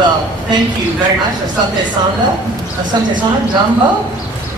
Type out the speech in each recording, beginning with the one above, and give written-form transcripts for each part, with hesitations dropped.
Well, thank you very much. Asante Sana, Jumbo.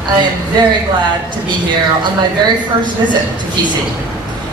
I am very glad to be here on my very first visit to Kisii.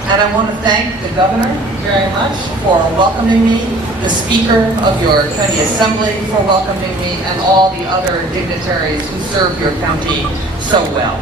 And I want to thank the governor very much for welcoming me, the speaker of your county assembly for welcoming me, and all the other dignitaries who serve your county so well.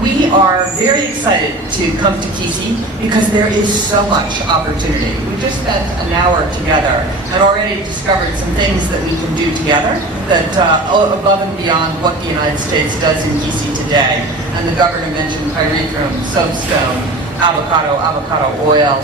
We are very excited to come to Kisii because there is so much opportunity. We just spent an hour together and already discovered some things that we can do together that above and beyond what the United States does in Kisii today. And the governor mentioned pyrethrum, soapstone, avocado oil,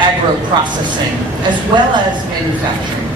agro-processing, as well as manufacturing.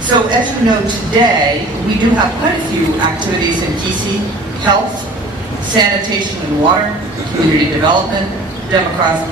So as you know today, we do have quite a few activities in Kisii: health, sanitation and water, community development,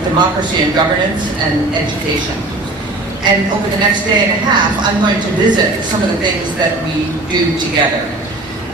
democracy and governance, and education. And over the next day and a half, I'm going to visit some of the things that we do together.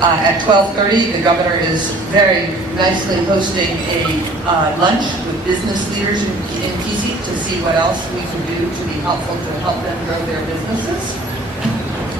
At 12:30, the governor is very nicely hosting a lunch with business leaders in Kisii to see what else we can do to be helpful to help them grow their businesses.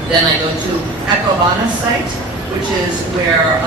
Then I go to Ecovana's site, which is where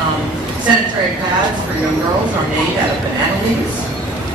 sanitary pads for young girls are made out of banana leaves.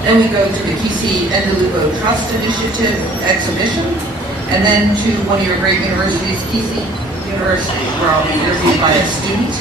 Then we go to the Kisii Endalubo Trust Initiative exhibition, and then to one of your great universities, Kisii University, where I'll be interviewed by a student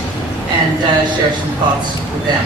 and share some thoughts with them.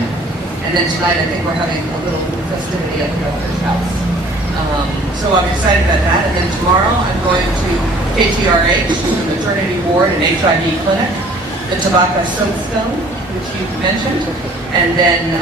And then tonight, I think we're having a little festivity at the governor's house. So I'm excited about that. And then tomorrow, I'm going to KTRH, the maternity ward and HIV clinic, the Tabaka Soapstone, which you mentioned, and then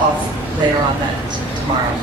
off later on that tomorrow.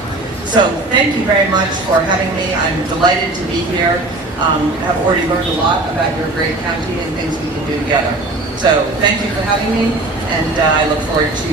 So thank you very much for having me. I'm delighted to be here. I've already learned a lot about your great county and things we can do together. So thank you for having me, and I look forward to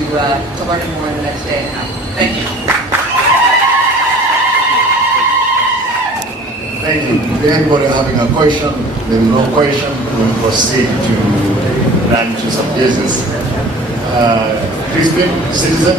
learning more in the next day and a half. Thank you. Thank you. If anybody having a question, there is no question, we'll proceed to run to some business. Crispin, citizen.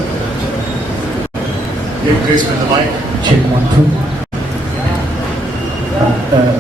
Give Crispin the mic. Check 1, 2.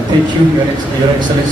Thank you, Your Excellency.